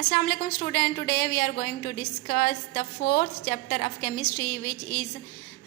Assalamu alaikum student. Today we are going to discuss the fourth chapter of chemistry which is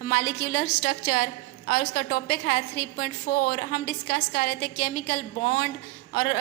molecular structure और उसका topic है 3.4. हम discuss कर रहे थे केमिकल बॉन्ड और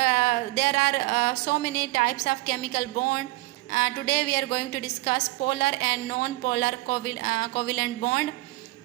there are so many types of chemical bond. Today we are going to discuss polar and non-polar covalent bond.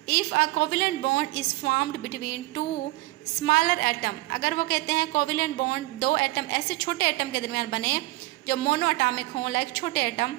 If a covalent bond is formed between two smaller atom, अगर वो कहते हैं covalent bond दो atom ऐसे छोटे atom के दरमियान बने जो मोनो अटामिक हों, लाइक छोटे atom,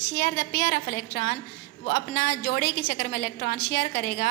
share the pair of electron, वो अपना जोड़े के चक्कर में इलेक्ट्रॉन शेयर करेगा,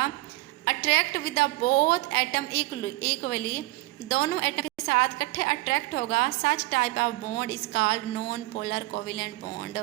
attract with the both atom equally, दोनों एटम के साथ इकट्ठे अट्रैक्ट होगा. Such type of bond is called non polar covalent bond.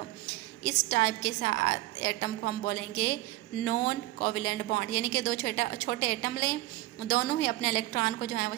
इस टाइप के साथ एटम को हम बोलेंगे नॉन कोविलेंट बॉन्ड, यानी कि दो छोटे एटम लें, दोनों ही अपने इलेक्ट्रॉन को जो है वो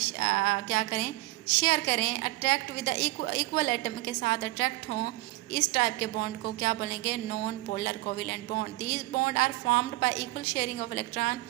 क्या करें, शेयर करें, attract with the equal atom के साथ अट्रैक्ट हों. इस टाइप के बॉन्ड को क्या बोलेंगे, non polar covalent bond. These bond are formed by equal sharing of electron.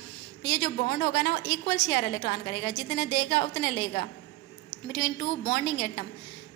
ये जो बॉन्ड होगा ना वो इक्वल शेयर इलेक्ट्रॉन करेगा, जितने देगा उतने लेगा. Between two bonding atom,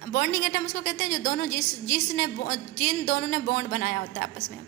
bonding atom उसको कहते हैं जो दोनों जिन दोनों ने बॉन्ड बनाया होता है आपस में.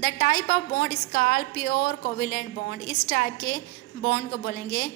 The type of bond is called pure covalent bond. इस टाइप के बॉन्ड को बोलेंगे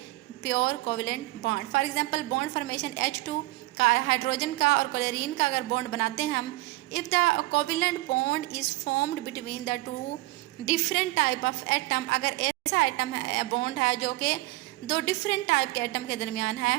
pure covalent bond. For example bond formation H2 का, हाइड्रोजन का और क्लोरीन का अगर बॉन्ड बनाते हैं हम, if the covalent bond is formed between the two different type of atom, अगर ऐसा एटम है बॉन्ड है जो कि दो डिफरेंट टाइप के एटम के दरमियान है,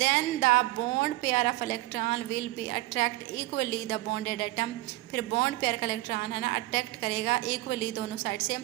then the bond pair of electron will be attract equally the bonded atom. फिर bond pair का इलेक्ट्रॉन है ना अट्रैक्ट करेगा equally दोनों साइड से.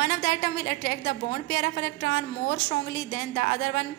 one of the atom will attract the bond pair of electron more strongly than the other one.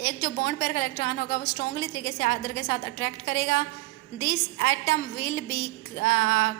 एक जो bond pair का इलेक्ट्रॉन होगा वो स्ट्रॉन्गली तरीके से अदर के साथ अट्रैक्ट करेगा. this atom will be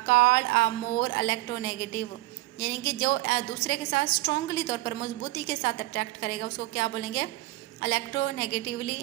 called a more electronegative, यानी कि जो दूसरे के साथ स्ट्रॉन्गली तौर पर मजबूती के साथ अट्रैक्ट करेगा उसको क्या बोलेंगे, इलेक्ट्रोनेगेटिवली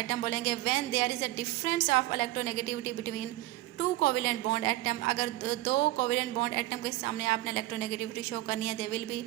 एटम बोलेंगे. When there is a difference of electronegativity between two covalent bond atom, अगर दो कोविलेंट बॉन्ड एटम के सामने आपने इलेक्ट्रोनेगेटिविटी शो करनी है, they will be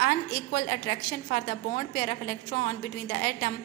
unequal attraction for the bond pair of electron between the atom,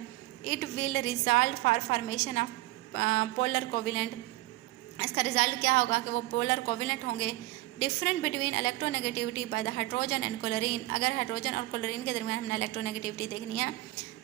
it will result for formation of polar covalent. इसका result क्या होगा कि वो पोलर कोविलेंट होंगे. Different between electronegativity by the hydrogen and chlorine, अगर hydrogen और chlorine के दरमियान हमने इलेक्ट्रोनेगेटिविटी देखनी है.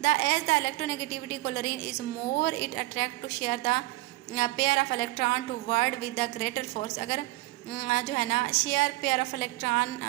The as the electronegativity chlorine is more it attract to share the pair of electron to word with the greater force, अगर जो है ना share pair of electron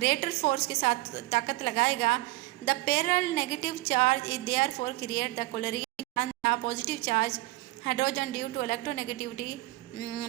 greater force के साथ ताकत लगाएगा. The partial negative charge is there for create the chlorine and the positive charge hydrogen due to electronegativity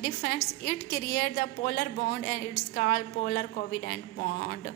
difference, it create the polar bond and it's called polar covalent bond.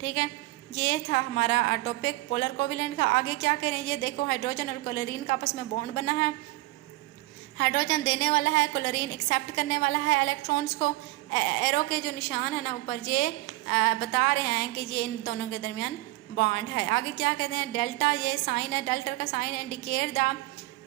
ठीक है, ये था हमारा topic polar covalent का. आगे क्या करें, ये देखो हाइड्रोजन और क्लोरीन का आपस में बॉन्ड बना है. हाइड्रोजन देने वाला है, क्लोरीन एक्सेप्ट करने वाला है इलेक्ट्रॉन्स को. एरो के जो निशान है ना ऊपर ये बता रहे हैं कि ये इन दोनों के दरमियान बॉन्ड है. आगे क्या कहते हैं, डेल्टा, ये साइन है, डेल्टा का sign indicate the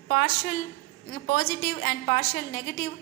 partial positive and partial negative.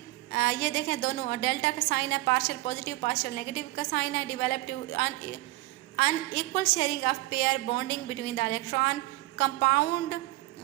ये देखें दोनों डेल्टा का साइन है, पार्शियल पॉजिटिव पार्शियल नेगेटिव का साइन है. Develop to unequal sharing of pair bonding between the electron compound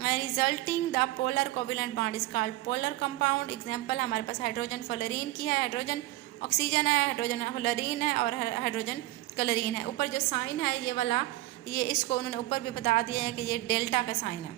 resulting the polar covalent bond is called polar compound. Example हमारे पास hydrogen fluorine की है, हाइड्रोजन ऑक्सीजन है, hydrogen fluorine है और hydrogen chlorine है. ऊपर जो साइन है ये वाला, ये इसको उन्होंने ऊपर भी बता दिया है कि ये डेल्टा का साइन है.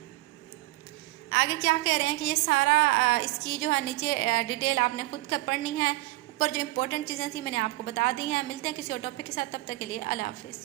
आगे क्या कह रहे हैं कि ये सारा इसकी जो है नीचे डिटेल आपने खुद कर पढ़नी है. ऊपर जो इंपॉर्टेंट चीज़ें थी मैंने आपको बता दी हैं. मिलते हैं किसी और टॉपिक के साथ, तब तक के लिए अल्लाह हाफिज़.